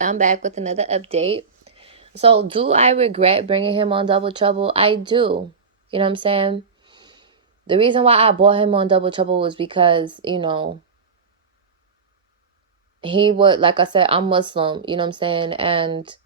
I'm back with another update. So, do I regret bringing him on Double Trouble? I do. You know what I'm saying? The reason why I brought him on Double Trouble was because, he would, like I said, I'm Muslim, you know what I'm saying? And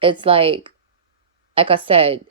it's like I said,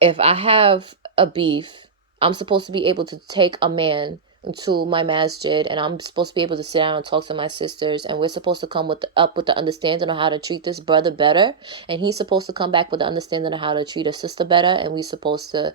if I have a beef, I'm supposed to be able to take a man into my masjid, and I'm supposed to be able to sit down and talk to my sisters, and we're supposed to come up with the understanding of how to treat this brother better, and he's supposed to come back with the understanding of how to treat a sister better, and we're supposed to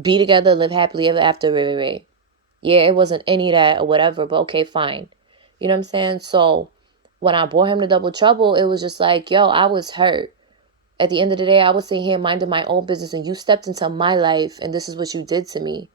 be together, live happily ever after. Yeah, it wasn't any of that or whatever, but okay, fine. You know what I'm saying? So when I brought him to Double Trouble, it was just like, yo, I was hurt. At the end of the day, I was sitting here minding my own business, and you stepped into my life, and this is what you did to me.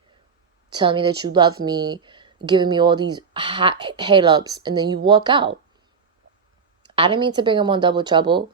Telling me that you love me, giving me all these hot hail-ups, and then you walk out. I didn't mean to bring him on Double Trouble,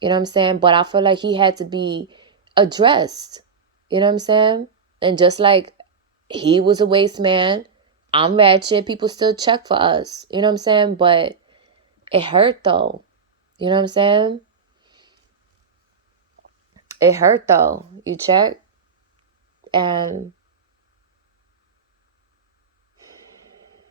you know what I'm saying? But I feel like he had to be addressed, you know what I'm saying? And just like he was a waste man, I'm ratchet, people still check for us, you know what I'm saying? But it hurt though, you know what I'm saying? It hurt though, you check? And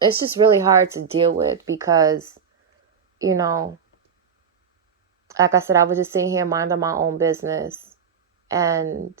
it's just really hard to deal with because, you know, like I said, I was just sitting here minding my own business. And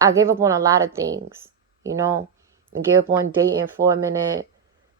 I gave up on a lot of things, you know. I gave up on dating for a minute.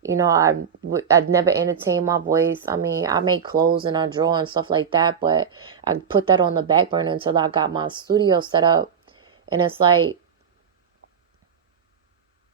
You know, I'd never entertained my voice. I mean, I make clothes and I draw and stuff like that, but I put that on the back burner until I got my studio set up. And it's like,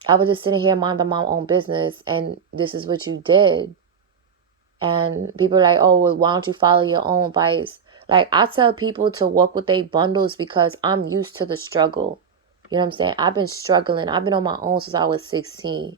I was just sitting here minding my own business, and this is what you did. And people are like, oh, well, why don't you follow your own advice? Like, I tell people to walk with their bundles because I'm used to the struggle. You know what I'm saying? I've been struggling. I've been on my own since I was 16.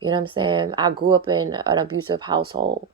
You know what I'm saying? I grew up in an abusive household.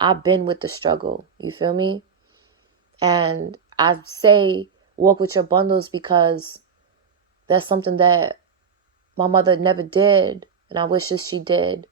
I've been with the struggle. You feel me? And I say walk with your bundles because that's something that my mother never did. And I wish that she did.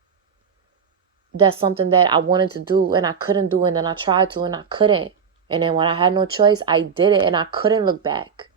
That's something that I wanted to do and I couldn't do, and then I tried to and I couldn't. And then when I had no choice, I did it and I couldn't look back.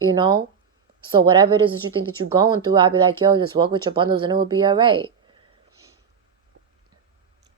You know? So whatever it is that you think that you're going through, I'll be like, yo, just walk with your bundles and it will be all right.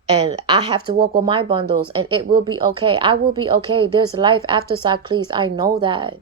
And I have to walk with my bundles and it will be okay. I will be okay. There's life after Saclis. I know that.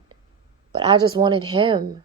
But I just wanted him.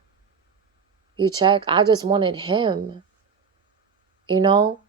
You check? I just wanted him. You know?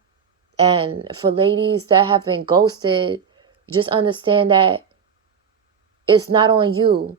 And for ladies that have been ghosted, just understand that it's not on you.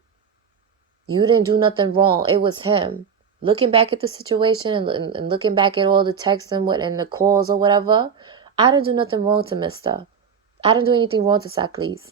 You didn't do nothing wrong. It was him. Looking back at the situation and looking back at all the texts and the calls or whatever, I didn't do nothing wrong to Mister. I didn't do anything wrong to Saclis.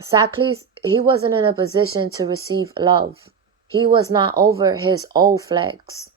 Saclis, he wasn't in a position to receive love. He was not over his old flex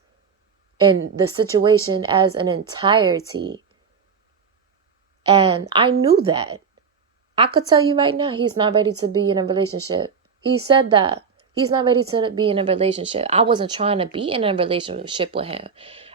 and the situation as an entirety. And I knew that. I could tell you right now, he's not ready to be in a relationship. He said that. He's not ready to be in a relationship. I wasn't trying to be in a relationship with him.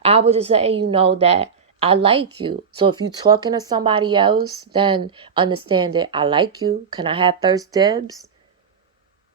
I was just letting you know that I like you. So if you're talking to somebody else, then understand that I like you. Can I have first dibs?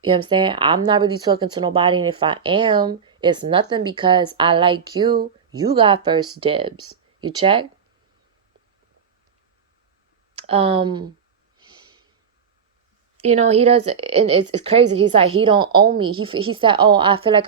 You know what I'm saying? I'm not really talking to nobody. And if I am, it's nothing because I like you. You got first dibs. You check? You know, he doesn't, and it's crazy. He's like, he don't owe me. He said, oh, I feel like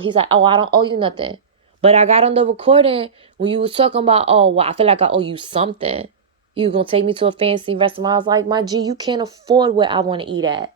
he's like, oh, I don't owe you nothing. But I got on the recording when you was talking about, oh, well, I feel like I owe you something. You gonna take me to a fancy restaurant? I was like, my G, you can't afford where I want to eat at.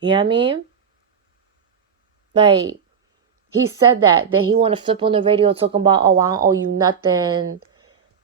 You know what I mean? Like, he said that. Then he want to flip on the radio talking about, oh, I don't owe you nothing.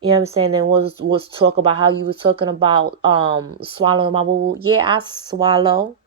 You know what I'm saying? Then was talk about how you was talking about swallowing my boo. Yeah, I swallow.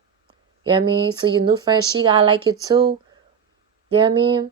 You know what I mean? So your new friend, she gotta like it too. You know what I mean?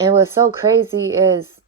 And what's so crazy is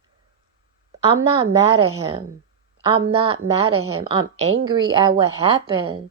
I'm not mad at him. I'm not mad at him. I'm angry at what happened.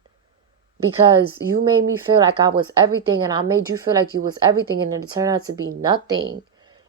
Because you made me feel like I was everything and I made you feel like you was everything and then it turned out to be nothing.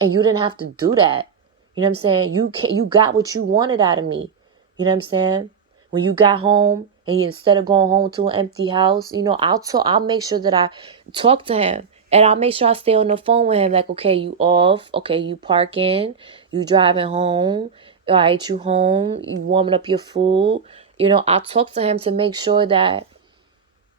And you didn't have to do that. You know what I'm saying? You got what you wanted out of me. You know what I'm saying? When you got home and instead of going home to an empty house, I'll make sure that I talk to him. And I'll make sure I stay on the phone with him. Like, okay, you off. Okay, you parking. You driving home. All right, you home. You warming up your food. I'll talk to him to make sure that,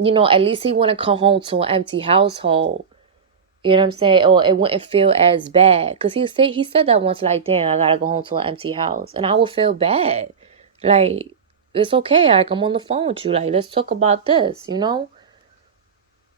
at least he wouldn't come home to an empty household. You know what I'm saying? Or it wouldn't feel as bad. Because he said that once, like, damn, I got to go home to an empty house. And I would feel bad. Like, it's okay. Like, I'm on the phone with you. Like, let's talk about this,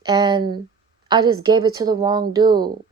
And I just gave it to the wrong dude.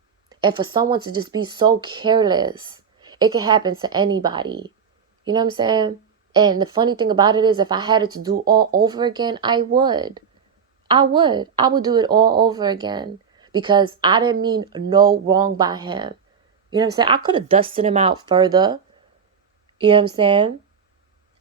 And for someone to just be so careless, it can happen to anybody. You know what I'm saying? And the funny thing about it is, if I had it to do all over again, I would. I would do it all over again. Because I didn't mean no wrong by him. You know what I'm saying? I could have dusted him out further. You know what I'm saying?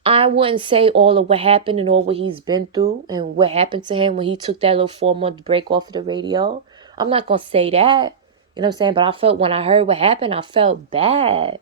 I wouldn't say all of what happened and all what he's been through and what happened to him when he took that little 4-month break off of the radio. I'm not going to say that. You know what I'm saying? But when I heard what happened, I felt bad.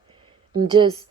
And just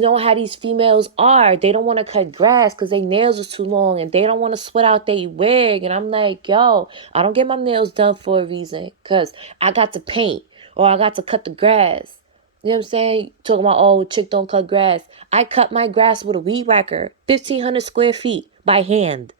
know how these females are. They don't want to cut grass because their nails are too long and they don't want to sweat out their wig. And I'm like, yo, I don't get my nails done for a reason because I got to paint or I got to cut the grass. You know what I'm saying? Talking about, oh, chick don't cut grass. I cut my grass with a weed whacker, 1,500 square feet by hand.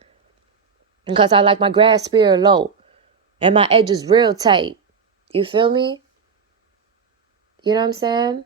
Because I like my grass spear low. And my edges real tight. You feel me? You know what I'm saying?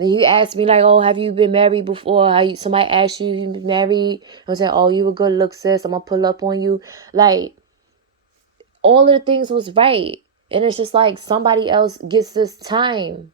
And you ask me like, oh, have you been married before? Somebody asked you, you been married? I'm saying, oh, you a good look, sis. I'm going to pull up on you. Like, all of the things was right. And it's just like somebody else gets this time.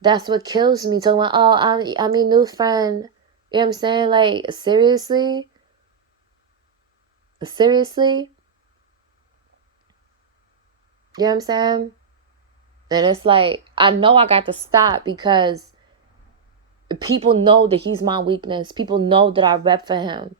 That's what kills me. Talking about, oh, I'm your new friend. You know what I'm saying? Like, seriously? Seriously? You know what I'm saying? And it's like, I know I got to stop because people know that he's my weakness. People know that I rep for him.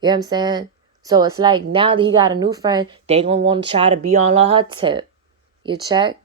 You know what I'm saying? So it's like now that he got a new friend, they gonna want to try to be on her tip. You check?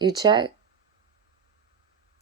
You check?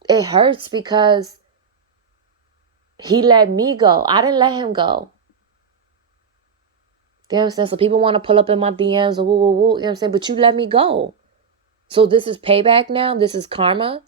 It hurts because he let me go. I didn't let him go. You know what I'm saying? So people want to pull up in my DMs or woo, woo, woo. You know what I'm saying? But you let me go. So this is payback now? This is karma?